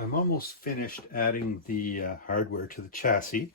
I'm almost finished adding the hardware to the chassis.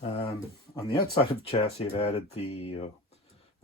On the outside of the chassis, I've added the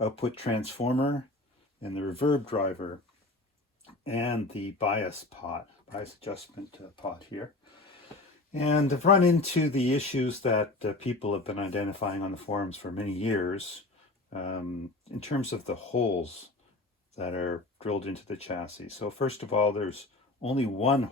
output transformer and the reverb driver and the bias adjustment pot here. And I've run into the issues that people have been identifying on the forums for many years in terms of the holes that are drilled into the chassis. So first of all, there's only one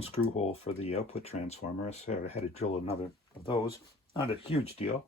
screw hole for the output transformer, so I had to drill another of those. Not a huge deal.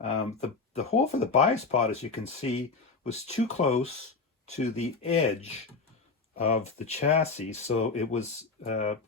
The hole for the bias pot, as you can see, was too close to the edge of the chassis, so it was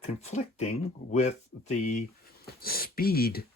conflicting with the speed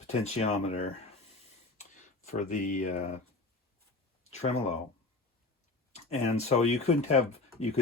potentiometer for the tremolo. And so you could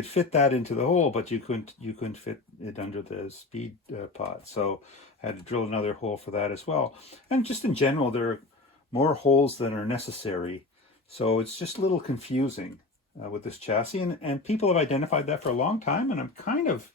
fit that into the hole, but you couldn't fit it under the speed pot. So I had to drill another hole for that as well. And just in general, there are more holes than are necessary. So it's just a little confusing with this chassis. And people have identified that for a long time. And I'm kind of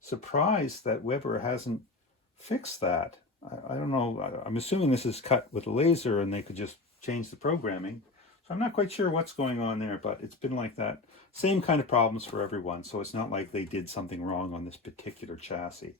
surprised that Weber hasn't fixed that. I don't know. I'm assuming this is cut with a laser and they could just change the programming. So I'm not quite sure what's going on there, but it's been like that. Same kind of problems for everyone. So it's not like they did something wrong on this particular chassis.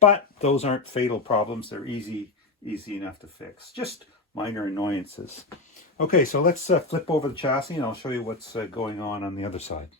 But those aren't fatal problems. They're easy enough to fix. Just minor annoyances. Okay, so let's flip over the chassis and I'll show you what's going on the other side.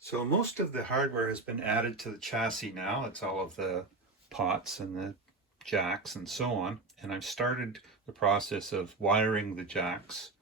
So most of the hardware has been added to the chassis now. It's all of the pots and the jacks and so on. And I've started the process of wiring the jacks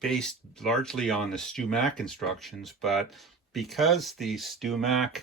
based largely on the StewMac instructions, but because the StewMac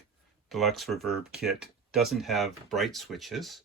Deluxe Reverb kit doesn't have bright switches,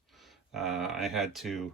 I had to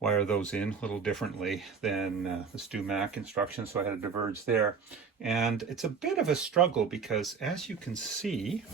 wire those in a little differently than the StewMac instructions, so I had a diverge there. And it's a bit of a struggle because, as you can see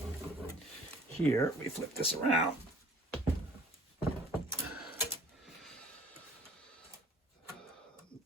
here, we flip this around.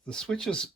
The switches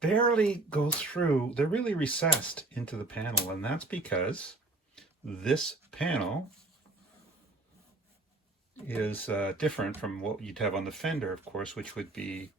barely go through. They're really recessed into the panel, and that's because this panel is different from what you'd have on the Fender, of course, which would be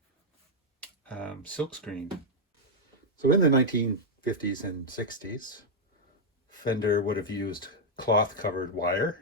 silkscreen. So in the 1950s and 60s, Fender would have used cloth-covered wire,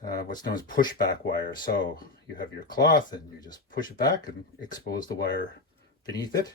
what's known as pushback wire. So you have your cloth and you just push it back and expose the wire beneath it.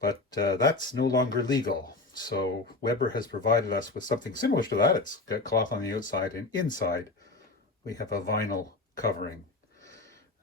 But that's no longer legal. So Weber has provided us with something similar to that. It's got cloth on the outside, and inside we have a vinyl covering.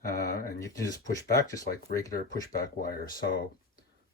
And you can just push back just like regular pushback wire. So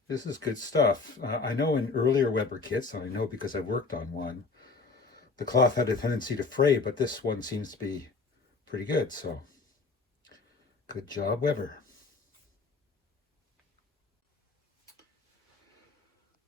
this is good stuff. I know in earlier Weber kits, and I know because I worked on one, the cloth had a tendency to fray, but this one seems to be pretty good. So good job, Weber.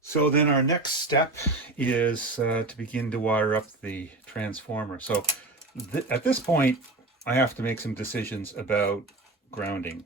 So then our next step is to begin to wire up the transformer. So at this point, I have to make some decisions about grounding.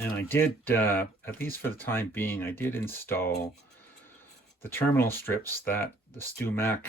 And I did, at least for the time being, I did install the terminal strips that the StewMac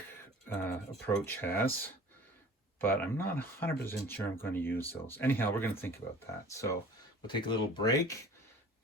approach has, but I'm not 100% sure I'm going to use those. Anyhow, we're going to think about that. So we'll take a little break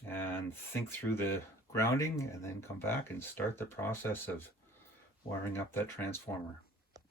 and think through the grounding and then come back and start the process of wiring up that transformer.